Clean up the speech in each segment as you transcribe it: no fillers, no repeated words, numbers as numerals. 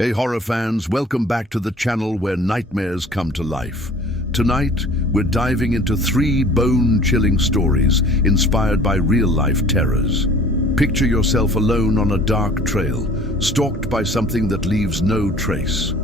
Hey horror fans, welcome back to the channel where nightmares come to life. Tonight, we're diving into 3 bone-chilling stories inspired by real-life terrors. Picture yourself alone on a dark trail, stalked by something that leaves no trace.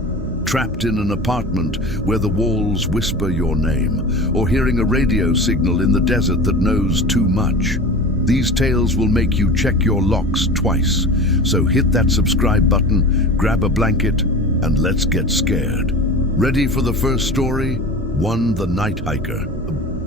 Trapped in an apartment where the walls whisper your name, or hearing a radio signal in the desert that knows too much. These tales will make you check your locks twice, so hit that subscribe button, grab a blanket, and let's get scared. Ready for the first story? One, the night hiker.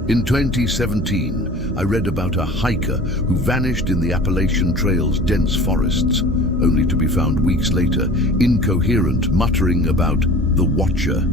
In 2017, I read about a hiker who vanished in the Appalachian Trail's dense forests, only to be found weeks later, incoherent, muttering about the Watcher.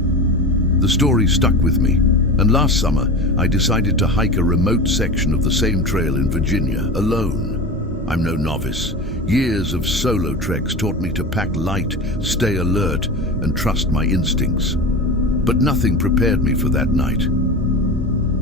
The story stuck with me. And last summer, I decided to hike a remote section of the same trail in Virginia, alone. I'm no novice. Years of solo treks taught me to pack light, stay alert, and trust my instincts. But nothing prepared me for that night.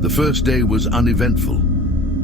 The first day was uneventful.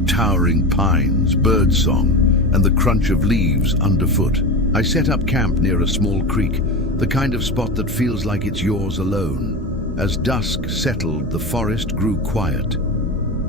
Towering pines, birdsong, and the crunch of leaves underfoot. I set up camp near a small creek, the kind of spot that feels like it's yours alone. As dusk settled, the forest grew quiet.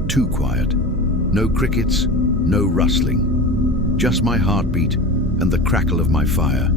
Too quiet. No crickets, no rustling. Just my heartbeat and the crackle of my fire.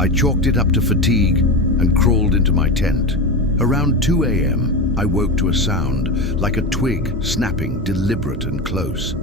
I chalked it up to fatigue and crawled into my tent. Around 2 a.m., I woke to a sound, like a twig snapping, deliberate and close.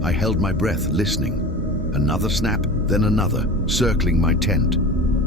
I held my breath, listening. Another snap, then another, circling my tent.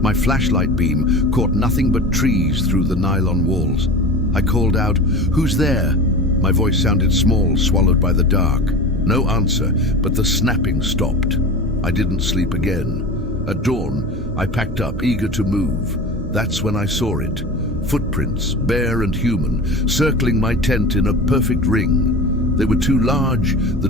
My flashlight beam caught nothing but trees through the nylon walls. I called out, "Who's there?" My voice sounded small, swallowed by the dark. No answer, but the snapping stopped. I didn't sleep again. At dawn, I packed up, eager to move. That's when I saw it. Footprints, bare and human, circling my tent in a perfect ring. They were too large, the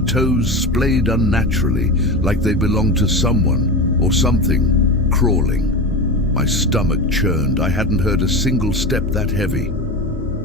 toes splayed unnaturally, like they belonged to someone or something crawling. My stomach churned. I hadn't heard a single step that heavy.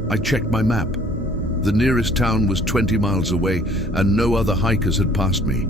I checked my map. The nearest town was 20 miles away, and no other hikers had passed me.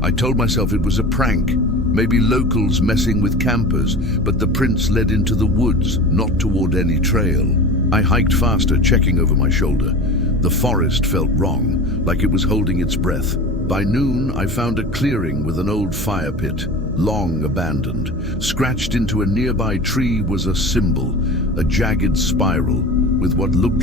I told myself it was a prank, maybe locals messing with campers, but the prints led into the woods, not toward any trail. I hiked faster, checking over my shoulder. The forest felt wrong, like it was holding its breath. By noon, I found a clearing with an old fire pit. Long abandoned. Scratched into a nearby tree was a symbol, a jagged spiral with what looked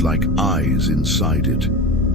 like eyes inside it.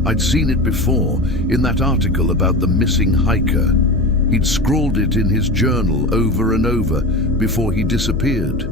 I'd seen it before, in that article about the missing hiker. He'd scrawled it in his journal over and over before he disappeared.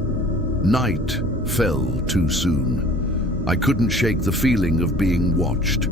Night fell too soon. I couldn't shake the feeling of being watched.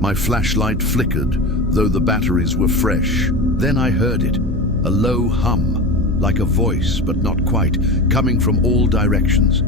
My flashlight flickered, though the batteries were fresh. Then I heard it. A low hum, like a voice, but not quite, coming from all directions.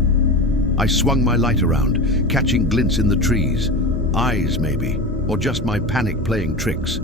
I swung my light around, catching glints in the trees. Eyes, maybe, or just my panic playing tricks.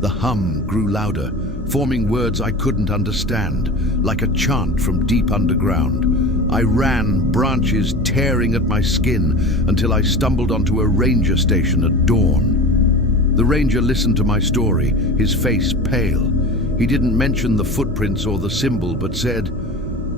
The hum grew louder, forming words I couldn't understand, like a chant from deep underground. I ran, branches tearing at my skin, until I stumbled onto a ranger station at dawn. The ranger listened to my story, his face pale. He didn't mention the footprints or the symbol, but said,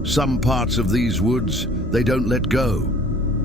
"Some parts of these woods, they don't let go."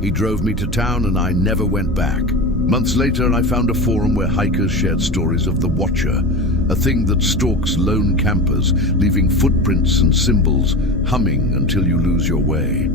He drove me to town and I never went back. Months later, I found a forum where hikers shared stories of the Watcher, a thing that stalks lone campers, leaving footprints and symbols humming until you lose your way.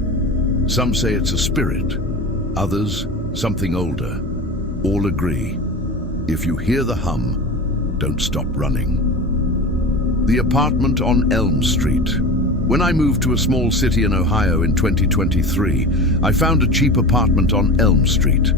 Some say it's a spirit, others something older. All agree, if you hear the hum, don't stop running. The apartment on Elm Street. When I moved to a small city in Ohio in 2023, I found a cheap apartment on Elm Street.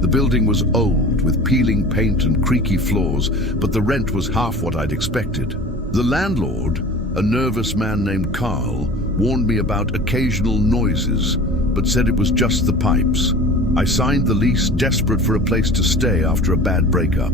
The building was old, with peeling paint and creaky floors, but the rent was half what I'd expected. The landlord, a nervous man named Carl, warned me about occasional noises, but said it was just the pipes. I signed the lease, desperate for a place to stay after a bad breakup.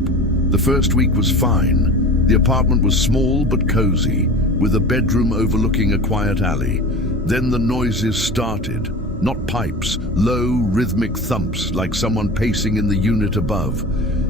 The first week was fine. The apartment was small but cozy, with a bedroom overlooking a quiet alley. Then the noises started. Not pipes, low, rhythmic thumps like someone pacing in the unit above.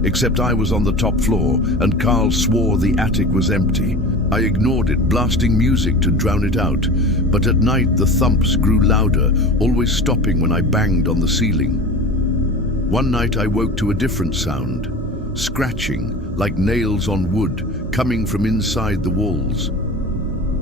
Except I was on the top floor and Carl swore the attic was empty. I ignored it, blasting music to drown it out. But at night the thumps grew louder, always stopping when I banged on the ceiling. One night I woke to a different sound. Scratching, like nails on wood, coming from inside the walls.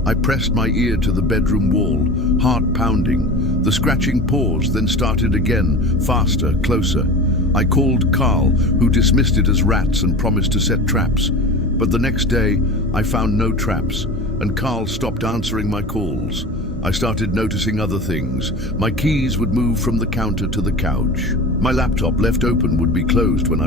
I pressed my ear to the bedroom wall, heart pounding. The scratching paused, then started again, faster, closer. I called Carl, who dismissed it as rats and promised to set traps. But the next day, I found no traps, and Carl stopped answering my calls. I started noticing other things. My keys would move from the counter to the couch. My laptop, left open, would be closed when I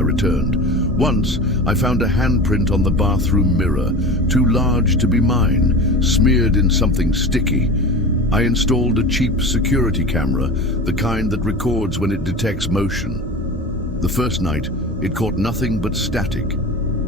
returned. Once, I found a handprint on the bathroom mirror, too large to be mine, smeared in something sticky. I installed a cheap security camera, the kind that records when it detects motion. The first night, it caught nothing but static.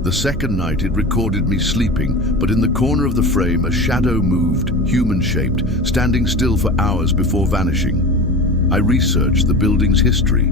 The second night, it recorded me sleeping, but in the corner of the frame, a shadow moved, human-shaped, standing still for hours before vanishing. I researched the building's history.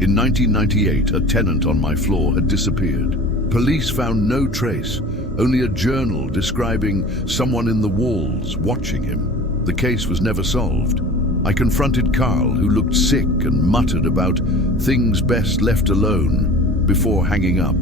In 1998, a tenant on my floor had disappeared. Police found no trace, only a journal describing someone in the walls watching him. The case was never solved. I confronted Carl, who looked sick and muttered about things best left alone, before hanging up.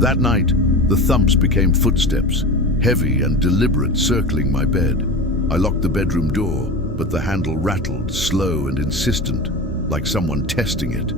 That night, the thumps became footsteps, heavy and deliberate, circling my bed. I locked the bedroom door, but the handle rattled, slow and insistent, like someone testing it.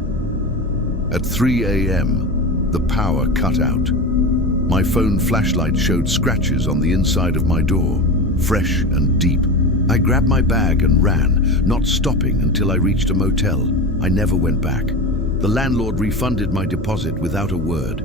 At 3 a.m., the power cut out. My phone flashlight showed scratches on the inside of my door, fresh and deep. I grabbed my bag and ran, not stopping until I reached a motel. I never went back. The landlord refunded my deposit without a word.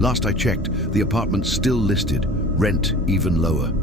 Last I checked, the apartment still listed, rent even lower.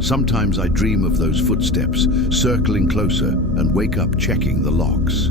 Sometimes I dream of those footsteps, circling closer, and wake up checking the locks.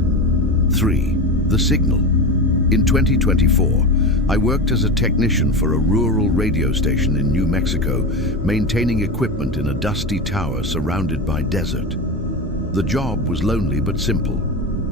3. The signal. In 2024, I worked as a technician for a rural radio station in New Mexico, maintaining equipment in a dusty tower surrounded by desert. The job was lonely but simple.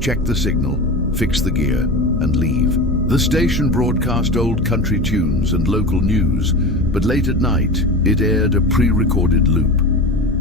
Check the signal, fix the gear, and leave. The station broadcast old country tunes and local news, but late at night, it aired a pre-recorded loop.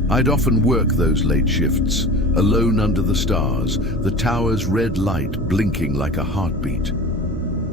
I'd often work those late shifts, alone under the stars, the tower's red light blinking like a heartbeat.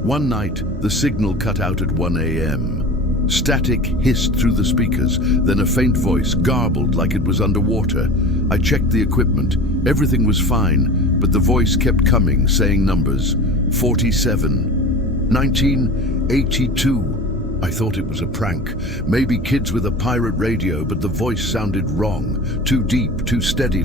One night, the signal cut out at 1 a.m. Static hissed through the speakers, then a faint voice garbled like it was underwater. I checked the equipment. Everything was fine, but the voice kept coming, saying numbers. 47, 1982. I thought it was a prank. Maybe kids with a pirate radio, but the voice sounded wrong. Too deep, too steady,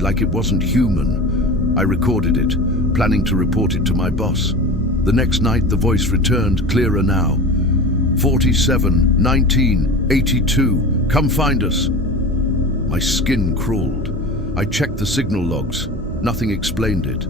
like it wasn't human. I recorded it, planning to report it to my boss. The next night, the voice returned, clearer now. 47, 1982. Come find us. My skin crawled. I checked the signal logs. Nothing explained it.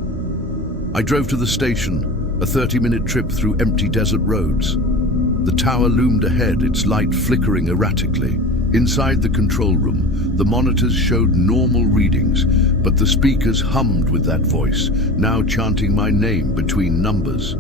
I drove to the station, a 30-minute trip through empty desert roads. The tower loomed ahead, its light flickering erratically. Inside the control room, the monitors showed normal readings, but the speakers hummed with that voice, now chanting my name between numbers.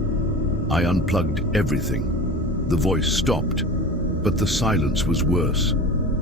I unplugged everything. The voice stopped, but the silence was worse.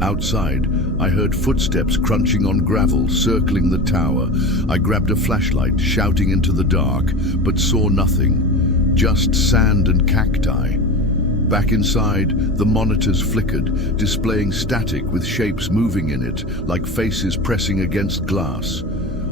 Outside, I heard footsteps crunching on gravel, circling the tower. I grabbed a flashlight, shouting into the dark, but saw nothing, just sand and cacti. Back inside, the monitors flickered, displaying static with shapes moving in it, like faces pressing against glass.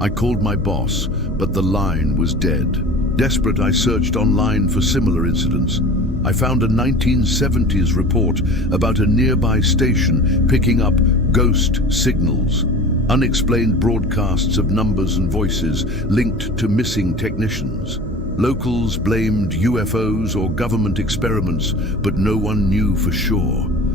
I called my boss, but the line was dead. Desperate, I searched online for similar incidents. I found a 1970s report about a nearby station picking up ghost signals, unexplained broadcasts of numbers and voices linked to missing technicians. Locals blamed UFOs or government experiments, but no one knew for sure.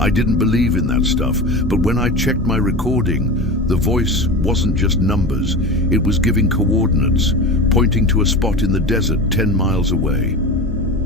I didn't believe in that stuff, but when I checked my recording, the voice wasn't just numbers, it was giving coordinates, pointing to a spot in the desert 10 miles away.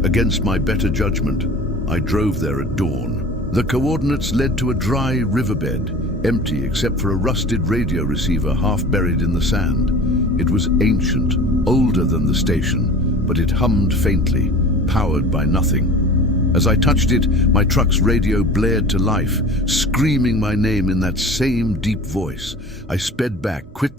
Against my better judgment, I drove there at dawn. The coordinates led to a dry riverbed, empty except for a rusted radio receiver half buried in the sand. It was ancient, older than the station, but it hummed faintly, powered by nothing. As I touched it, my truck's radio blared to life, screaming my name in that same deep voice. I sped back, quit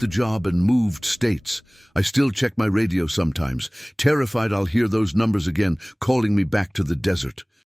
the job, and moved states. I still check my radio sometimes, terrified I'll hear those numbers again, calling me back to the desert.